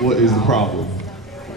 What is the problem?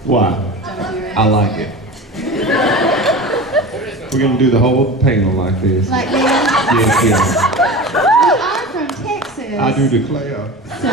Why? Don't do it. I like it. We're gonna do the whole panel like this. Like this? Yes, yes. I'm from Texas. I do declare. So,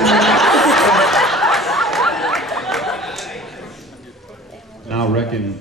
Now I reckon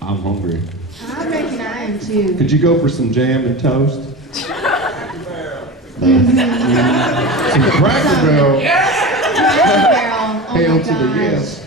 I'm hungry. I reckon I am too. Could you go for some jam and toast? Some Cracker Barrel. Cracker Barrel. Oh Hail my to the gosh. yes.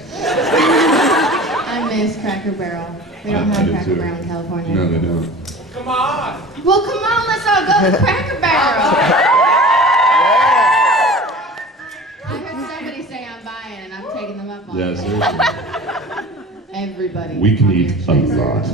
I miss Cracker Barrel. We don't I have do Cracker too. Barrel in California. No, they don't. Well, come on, let's all go to Cracker Barrel. I heard somebody say I'm buying, and I'm taking them up on Yeah, it. seriously. Everybody. We can on eat your a checks. lot.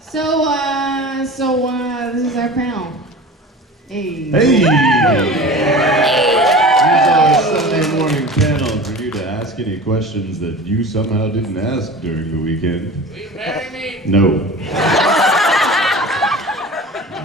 So, this is our panel. Hey. Hey! These are a Sunday morning panel for you to ask any questions that you somehow didn't ask during the weekend. Will you marry me? No.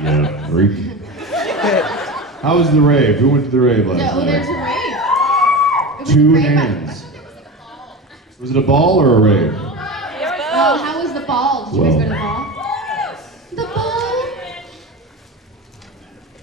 Yeah, freak. How was the rave? Who went to the rave last No, there's a night? rave. It was Two great, but- hands. Was it a ball or a rave? Oh, how was the ball? Did you guys go to the ball? The ball?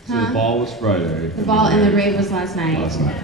So the ball was Friday. The ball and the rave was last night. Last night.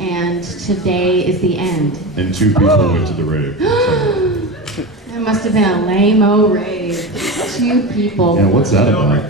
And today is the end. And 2 people went to the rave. It must have been a lame-o rave. 2 people. Yeah, what's that about?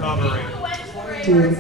Dude.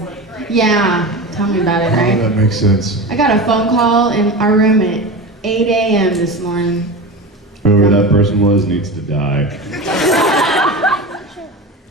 Yeah, tell me about it, Oh, right? that makes sense. I got a phone call in our room at 8 a.m. this morning. Whoever that person was needs to die.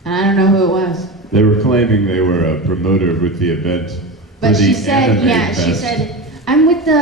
And I don't know who it was. They were claiming they were a promoter with the event. But for she the said, Anime yeah, she Fest. said, I'm with the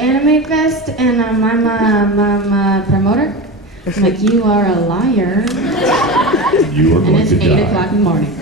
Anime Fest, and I'm a promoter. I'm like, you are a liar. You are And going it's to 8 die. o'clock in the morning.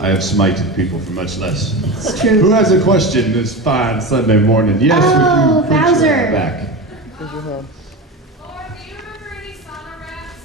I have smited people for much less. It's Who true. has a question this fine Sunday morning? Yes, Oh, would you put your Bowser. hand back? Laura, do you remember any sauna wraps?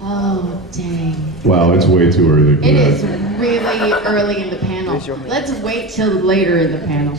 Oh, dang. Wow, it's way too early for It that. is really early in the panel. Let's wait till later in the panel.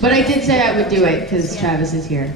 But I did say I would do it because Travis is here.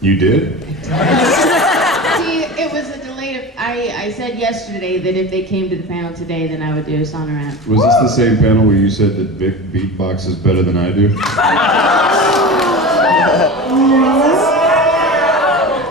You did? See, it was a delayed. I said yesterday that if they came to the panel today, then I would do a sauna rap. Was this the same panel where you said that Vic beatboxes better than I do?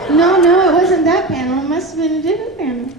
No, it wasn't that panel. It must have been a different panel.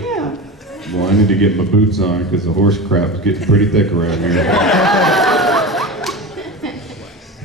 Yeah. Well, I need to get my boots on because the horse crap is getting pretty thick around here.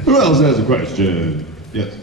Who else has a question? Yes.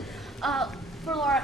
For Laura,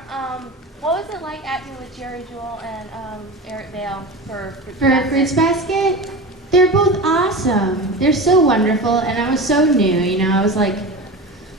what was it like acting with Jerry Jewell and Eric Bale for For Fruits Basket, they're both awesome. They're so wonderful, and I was so new. You know, I was like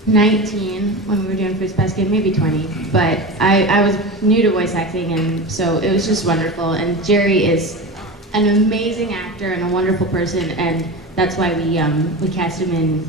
19 when we were doing Fruits Basket, maybe 20. But I was new to voice acting, and so it was just wonderful. And Jerry is an amazing actor and a wonderful person, and that's why we cast him in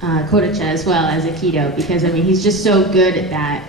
Kodacha as well as Aikido, because I mean he's just so good at that.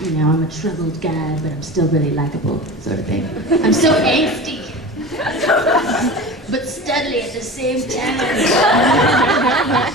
You know, I'm a troubled guy, but I'm still really likable, sort of thing. I'm so angsty, but studly at the same time.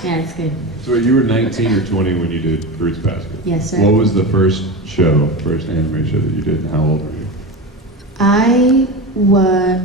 Yeah, it's good. So you were 19 or 20 when you did Fruits Basket? Yes, sir. What was the first anime show that you did, and how old were you?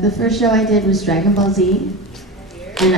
The first show I did was Dragon Ball Z, and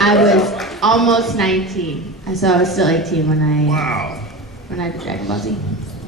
I was almost 19, so I was still 18 when I did Dragon Ball Z.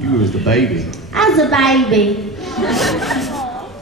You was the baby. I was a baby.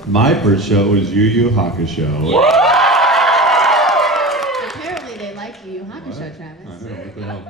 My first show was Yu Yu Hakusho. Apparently they like you, Hakusho, I Travis. know, what the hell?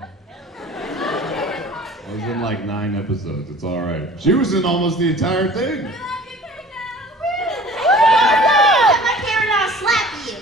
I was in like 9 episodes, it's alright. She was in almost the entire thing. My camera, I'll slap you.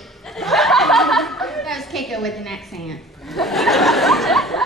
That was Keiko with an accent.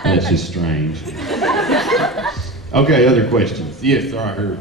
That's just strange. Okay, other questions? Yes, I heard.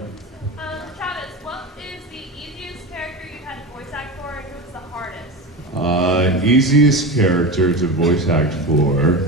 Travis, what is the easiest character you've had to voice act for, and who's the hardest? Easiest character to voice act for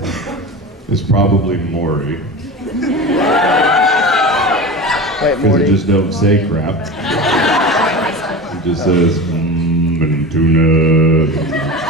is probably Maury. Because it just don't say crap. It just says, and tuna.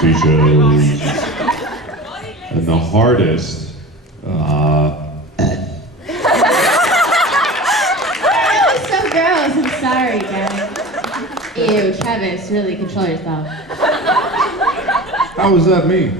T-shows. And the hardest, That was so gross. I'm sorry, guys. Ew, Travis, really control yourself. how was that me?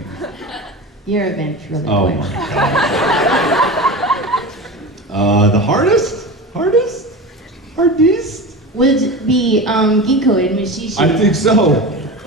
You're a ventriloquist. Oh my god. The hardest? Hardest? Would be Giko and Mishishi. I think so,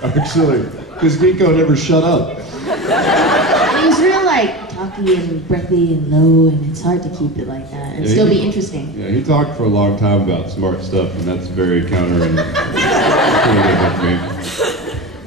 actually. Because Ginkgo never shut up. It was real like talky and breathy and low, and it's hard to keep it like that and Yeah, still he- be interesting. Yeah, he talked for a long time about smart stuff, and that's very counter and with me.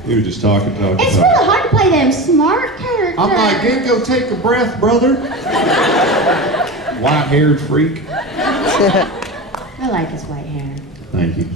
He would just talk and talk and It's talk. really hard to play them smart characters. I'm like, Ginkgo, take a breath, brother. White-haired freak. I like his white hair. Thank you.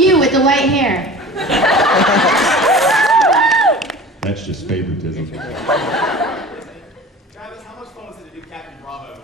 You with the white hair. That's just favoritism. Travis, how much fun was it to do Captain Bravo?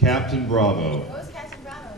Captain Bravo. What was Captain Bravo?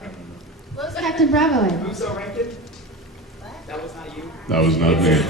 What was Captain Bravo in. Who's so Rankin? That was not you? That was not me.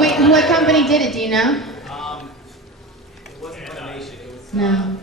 Wait, what company did it? Do you know? It wasn't Funimation, it was No.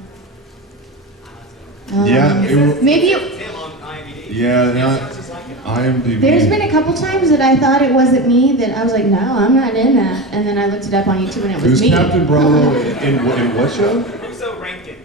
Yeah, it wa- Maybe Tim on IMDb. yeah, not Sounds just like him. IMDb. there's been a couple times that I thought it wasn't me, that I was like, no, I'm not in that. And then I looked it up on YouTube and it was Who's me. Captain Bravo in what show? Who's so Rankin?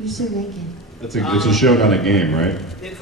You're so Rankin. It's a show, not a game, right? It's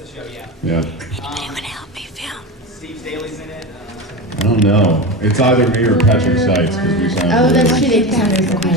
a show, yeah. Yeah. Help me film. Steve Staley's in it. I don't know. It's either me or Patrick Seitz because we sound. Oh, that's true. They sound very similar.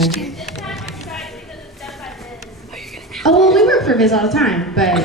Oh, well, we work for Viz all the time, but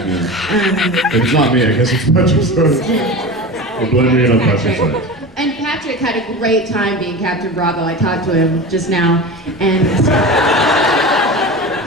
It's not me. I guess it's Patrick Seitz. We're blaming it on Patrick Seitz. and Patrick had a great time being Captain Bravo. I talked to him just now, and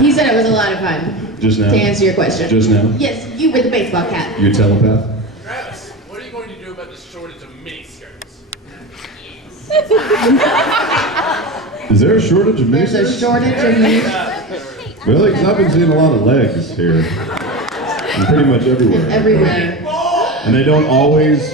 he said it was a lot of fun. Just now. To answer your question. Just now. Yes, you with the baseball cap. You a telepath? Travis, what are you going to do about the shortage of miniskirts? Is there a shortage of There's a miniskirts? shortage of me. Really? Because I've been seeing a lot of legs here. And pretty much everywhere. Everywhere. And they don't always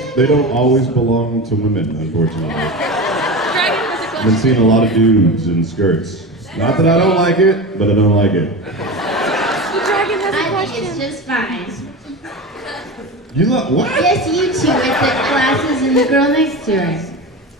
belong to women, unfortunately. I've been seeing a lot of dudes in skirts. Not that I don't like it, but I don't like it. I think it's just fine. You love what? Yes, you two with the glasses and the girl next to her.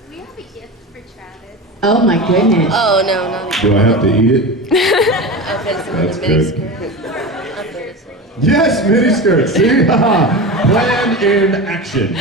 We have a gift for Travis. Oh my goodness. Oh, no, not Do I have to eat it? That's good. Yes, miniskirts. See? Plan in action.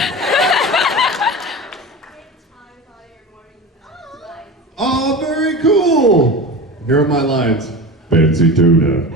Oh, very cool. Here are my lines. Fancy tuna.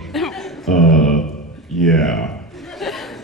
Yeah.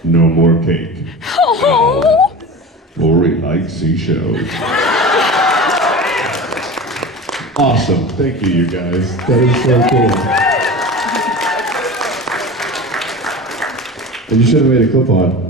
No more cake. Lori likes seashells. Awesome. Thank you, you guys. That is so cool. And you should have made a clip on.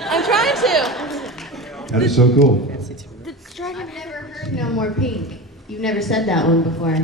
I'm trying to. That is so cool. I've never heard no more pink. You've never said that one before.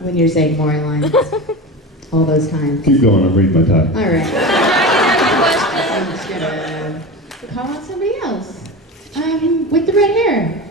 When you're saying more lines. All those times. Keep going, I'm reading my time. All right. I'm just gonna call on somebody else. With the red hair.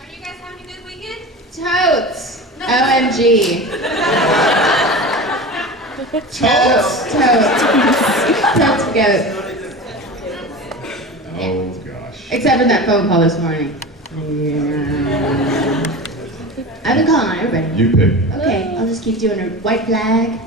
Are you guys having a good weekend? Totes. OMG. Totes. Totes goat. Oh gosh. Except for that phone call this morning. I've been calling on everybody. You pick. Okay, I'll just keep doing a white flag.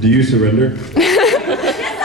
Do you surrender? Yes, I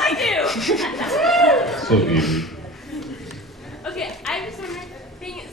So easy. do. Okay, I just wondering,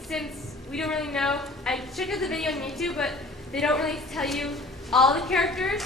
since we don't really know, I checked out the video on YouTube, but they don't really tell you all the characters.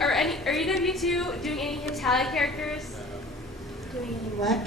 Are either of you two doing any Hitalia characters? Doing any what?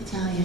Italia.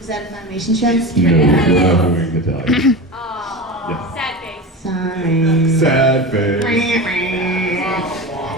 Is that a Funimation show? No, we're not doing Italian. Aw, Yeah. sad face. Sorry. Sad face.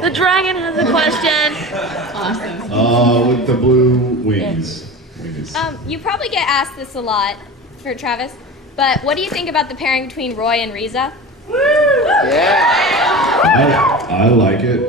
The dragon has a question. Awesome. With the blue wings. Wings. You probably get asked this a lot for Travis, but what do you think about the pairing between Roy and Riza? I like it.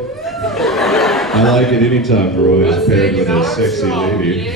I like it anytime Roy is paired with a sexy lady.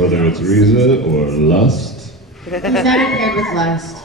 Whether it's Riza or Lust. He's never paired with lust.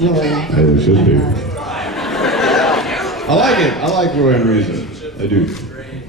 Roy. Oh, it should be. I like it. I like Roy and Riza. I do.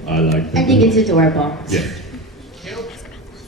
I like them. I think it's adorable. Yeah.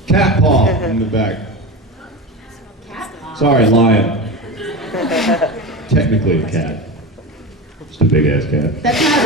Cat paw in the back. Cat paw? Sorry, lion. Technically a cat. Just a big ass cat. That's not.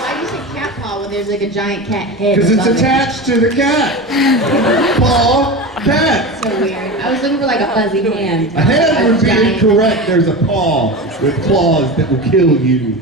Why do you say cat paw when there's like a giant cat head? Because it's above it? attached to the cat. Paw, cat. So weird. I was looking for like a fuzzy hand. A hand would be giant- incorrect. There's a paw with claws that will kill you.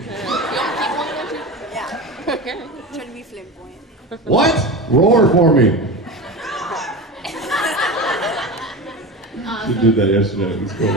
Trying to be flamboyant. What? Roar for me. She did that yesterday at school.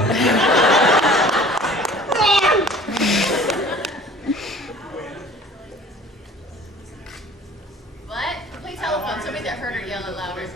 What? Play telephone. Somebody that heard her yell it louder.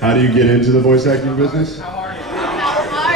How do you get into the voice acting business? How hard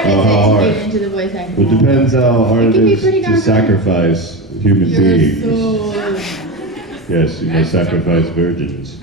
Oh, is how it to hard? get into the voice acting? It depends how hard It it can be is pretty to darn sacrifice human beings. You're so... Yes, you must sacrifice virgins.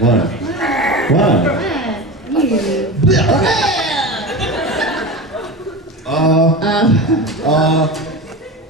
What? What?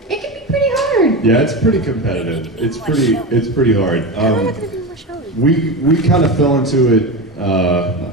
It can be pretty hard. Yeah, it's pretty competitive. It's pretty hard. We kind of fell into it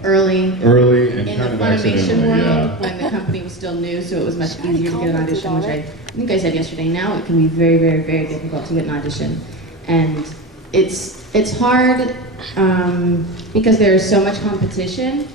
Early early and in kind the of Funimation accidentally. world, Yeah. when the company was still new, so it was much easier to get an audition, which I think I said yesterday. Now it can be very, very, very difficult to get an audition, and it's hard because there is so much competition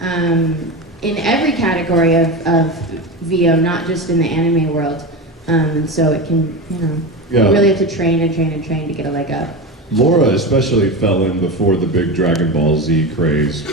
in every category of VO, not just in the anime world. And so it can, you Yeah. really have to train and train and train to get a leg up. Laura especially fell in before the big Dragon Ball Z craze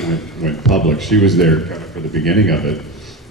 went public. She was there kind of for the beginning of it.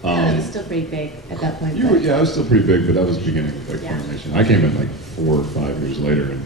Yeah, it was still pretty big at that point. You were, yeah, I was still pretty big, but that was the beginning of like Yeah. Funimation. I came in like 4 or 5 years later. And,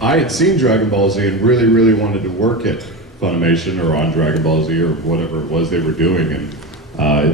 I had seen Dragon Ball Z and really, really wanted to work at Funimation or on Dragon Ball Z or whatever it was they were doing. And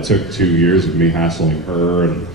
it took 2 years of me hassling her and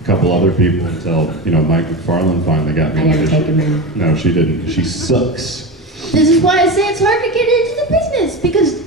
a couple other people until, Mike McFarlane finally got me I an never audition. take him in. No, she didn't. She sucks. This is why I say it's hard to get into the business, because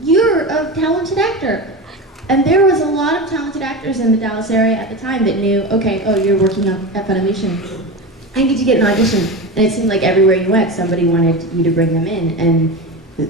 you're a talented actor. And there was a lot of talented actors in the Dallas area at the time that knew, okay, oh, you're working at Funimation. I need to get an audition. And it seemed like everywhere you went, somebody wanted you to bring them in. And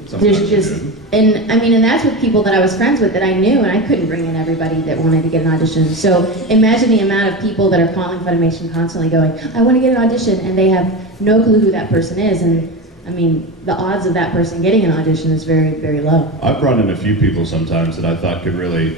Sometimes there's you just, do. and I mean, and that's with people that I was friends with that I knew, and I couldn't bring in everybody that wanted to get an audition. So imagine the amount of people that are calling Funimation constantly going, I want to get an audition, and they have no clue who that person is. And I mean, the odds of that person getting an audition is very, very low. I've brought in a few people sometimes that I thought could really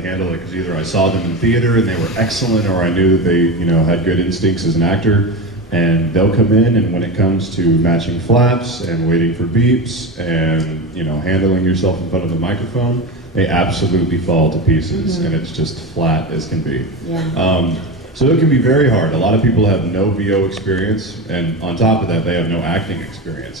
handle it because either I saw them in theater and they were excellent, or I knew that they had good instincts as an actor. And they'll come in, and when it comes to matching flaps and waiting for beeps and handling yourself in front of the microphone, they absolutely fall to pieces, and it's just flat as can be. Yeah. So it can be very hard. A lot of people have no VO experience, and on top of that, they have no acting experience.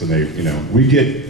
And we get,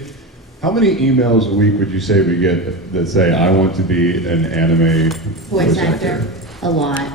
how many emails a week would you say we get that say, I want to be an anime Voice actor. A lot.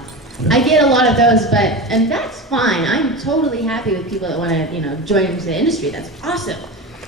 I get a lot of those, and that's fine. I'm totally happy with people that want to, join into the industry. That's awesome.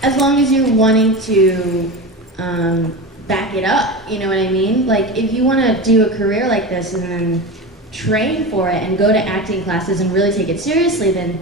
As long as you're wanting to back it up, you know what I mean? Like, if you want to do a career like this and then train for it and go to acting classes and really take it seriously, then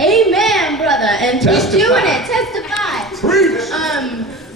amen, brother, and keep doing it. Testify. Preach.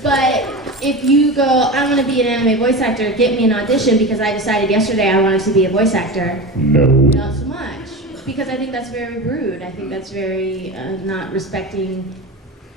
But if you go, I want to be an anime voice actor, get me an audition because I decided yesterday I wanted to be a voice actor. No. Not so much, because I think that's very rude. I think that's very not respecting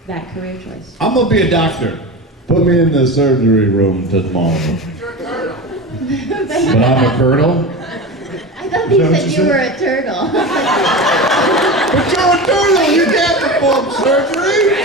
that career choice. I'm gonna be a doctor. Put me in the surgery room tomorrow. But I'm a colonel. I thought he Is that what said you you were said? a turtle. But you're a turtle. You can't perform surgery.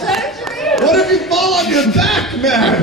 Surgery? What if you fall on your back, man?